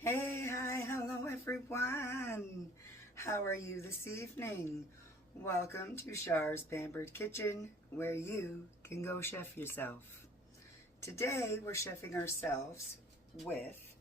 Hey, hi, hello everyone. How are you this evening? Welcome to Char's Pampered Kitchen, where you can go chef yourself. Today we're chefing ourselves with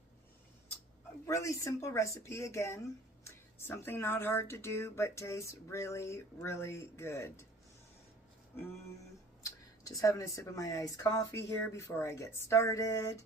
a really simple recipe again. Something not hard to do, but tastes really, really good. Just having a sip of my iced coffee here before I get started.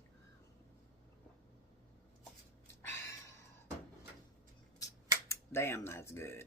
Damn, that's good.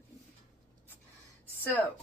So,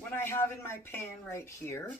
what I have in my pan right here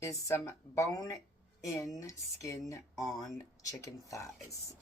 is some bone-in, skin-on chicken thighs.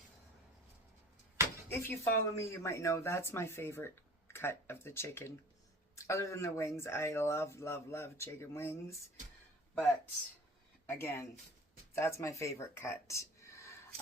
If you follow me, you might know that's my favorite cut of the chicken. Other than the wings, I love, love, love chicken wings. But, again, that's my favorite cut.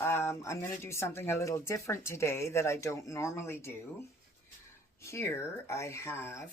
I'm going to do something a little different today that I don't normally do. Here I have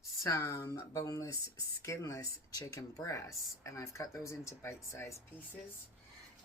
some boneless, skinless chicken breasts, and I've cut those into bite-sized pieces,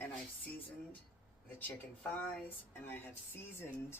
and I've seasoned the chicken thighs, and I have seasoned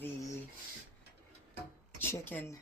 the chicken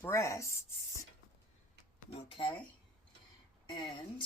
breasts, okay, and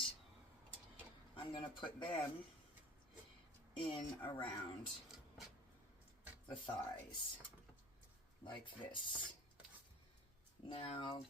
I'm going to put them in around the thighs like this. Now,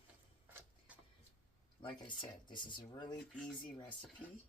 like I said, this is a really easy recipe.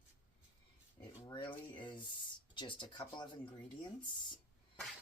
It really is just a couple of ingredients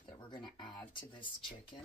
that we're going to add to this chicken,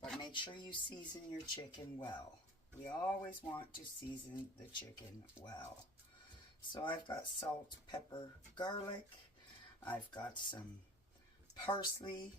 but make sure you season your chicken well. We always want to season the chicken well. So I've got salt, pepper, garlic. I've got some parsley,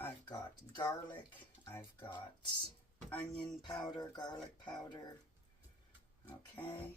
I've got garlic, I've got onion powder, garlic powder, okay.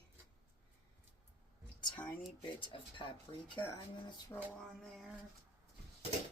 A tiny bit of paprika I'm going to throw on there.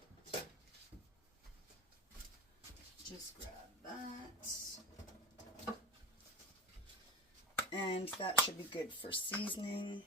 Just grab that. And that should be good for seasoning.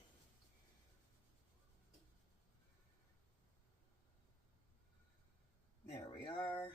There we are,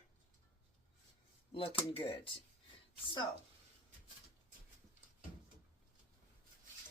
looking good. So,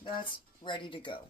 that's ready to go.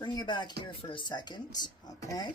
Bring you back here for a second, okay?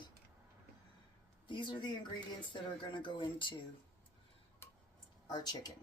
These are the ingredients that are going to go into our chicken.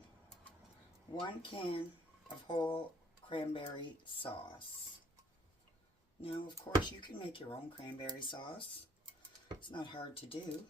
1 can of whole cranberry sauce. Now, of course, you can make your own cranberry sauce. It's not hard to do.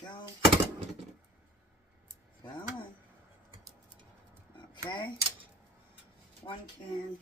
Go. Go on. Okay. 1 can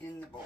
in the bowl.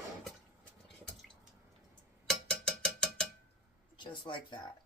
Just like that.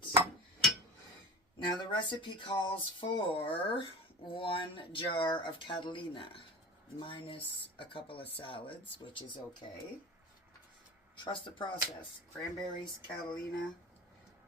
Now the recipe calls for 1 jar of Catalina, minus a couple of salads, which is okay. Trust the process. Cranberries, Catalina,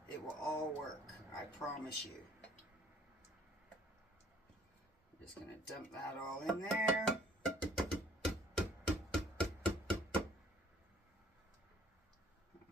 it will all work. I promise you. I'm just going to dump that all in there.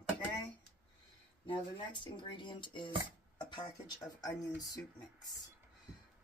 Okay. Now the next ingredient is a package of onion soup mix.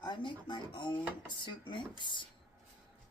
I make my own soup mix.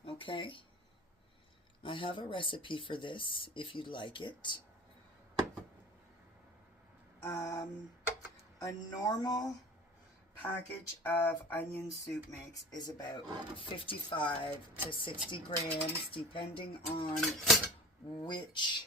Okay. I have a recipe for this if you'd like it. A normal package of onion soup mix is about 55 to 60 grams, depending on which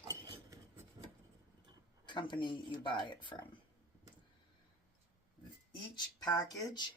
company you buy it from. Each package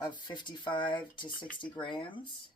of 55 to 60 grams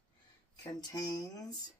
contains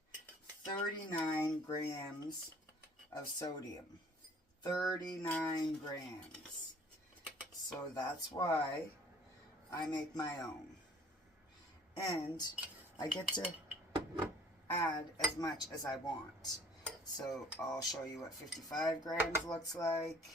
39 grams of sodium. 39 grams. So that's why I make my own. And I get to add as much as I want. So I'll show you what 55 grams looks like.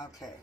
Okay,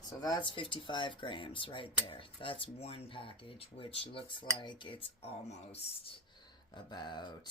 so that's 55 grams right there. That's 1 package, which looks like it's almost about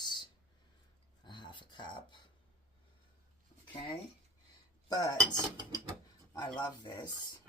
love this.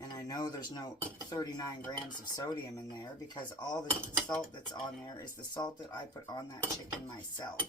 And I know there's no 39 grams of sodium in there because all the salt that's on there is the salt that I put on that chicken myself,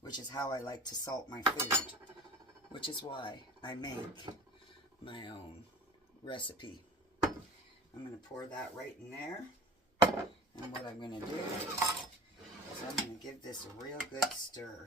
which is how I like to salt my food, which is why I make my own recipe. I'm going to pour that right in there. And what I'm going to do is I'm going to give this a real good stir.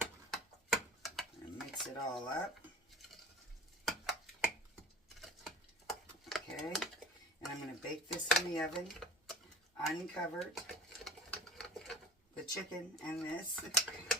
And mix it all up. Okay. And I'm going to bake this in the oven, uncovered. The chicken and this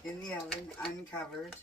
in the oven, uncovered,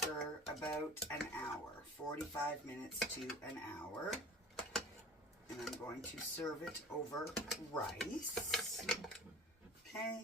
for about an hour. 45 minutes to an hour. And I'm going to serve it over rice. Okay,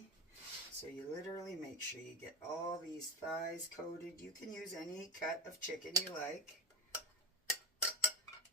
so you literally make sure you get all these thighs coated. You can use any cut of chicken you like.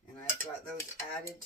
And I've got those added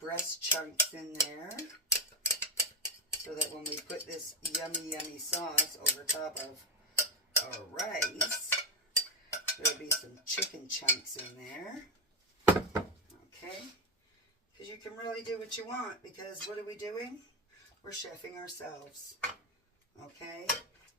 breast chunks in there so that when we put this yummy, yummy sauce over top of our rice, there'll be some chicken chunks in there. Okay. Because you can really do what you want, because what are we doing? We're chefing ourselves. Okay?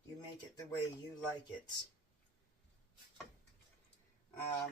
You make it the way you like it. I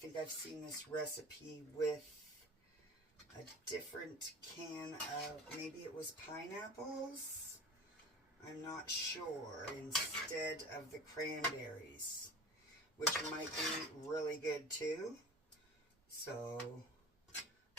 think I've seen this recipe with a different can of, maybe it was pineapples? I'm not sure. Instead of the cranberries, which might be really good too. So...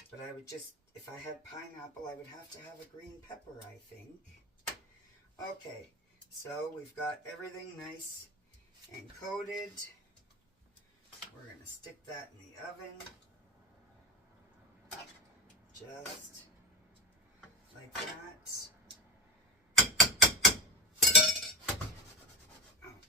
but I would just, if I had pineapple, I would have to have a green pepper, I think. Okay, so we've got everything nice and coated. We're going to stick that in the oven. Just like that.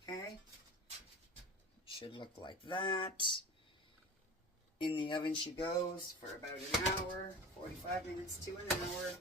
Okay. Should look like that. In the oven she goes for about an hour, 45 minutes to an hour.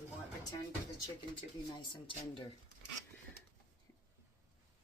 We want the chicken to be nice and tender.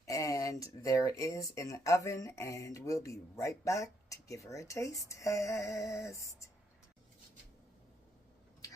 And there it is in the oven, and we'll be right back to give her a taste test.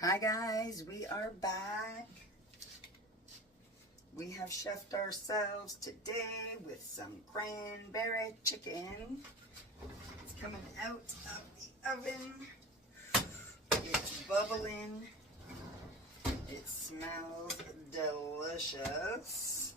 Hi guys, we are back. We have chefed ourselves today with some cranberry chicken. It's coming out of the oven. It's bubbling. It smells delicious.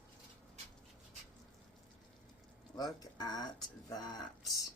Look at that.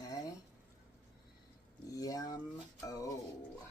Okay. Yum-o.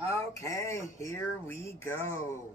Okay, here we go.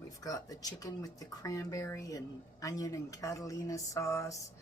We've got the chicken with the cranberry and onion and Catalina sauce.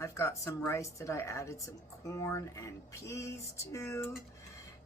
I've got some rice that I added some corn and peas to.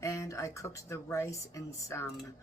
And I cooked the rice in some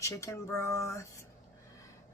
chicken broth.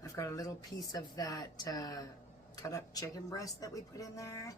I've got a little piece of that cut up chicken breast that we put in there.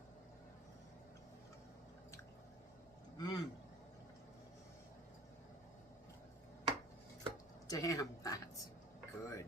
Damn, that's good.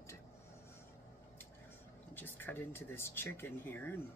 Just cut into this chicken here and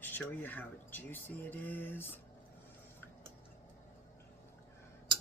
show you how juicy it is.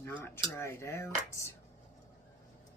Not dried out.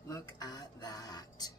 Look at that.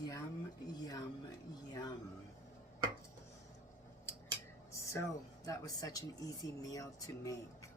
Yum, yum, yum. So, that was such an easy meal to make.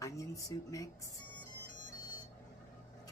Onion soup mix,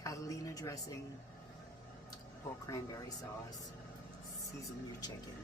Catalina dressing, whole cranberry sauce, season your chicken,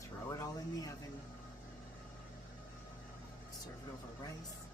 throw it all in the oven, serve it over rice,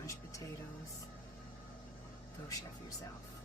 mashed potatoes, go chef yourself.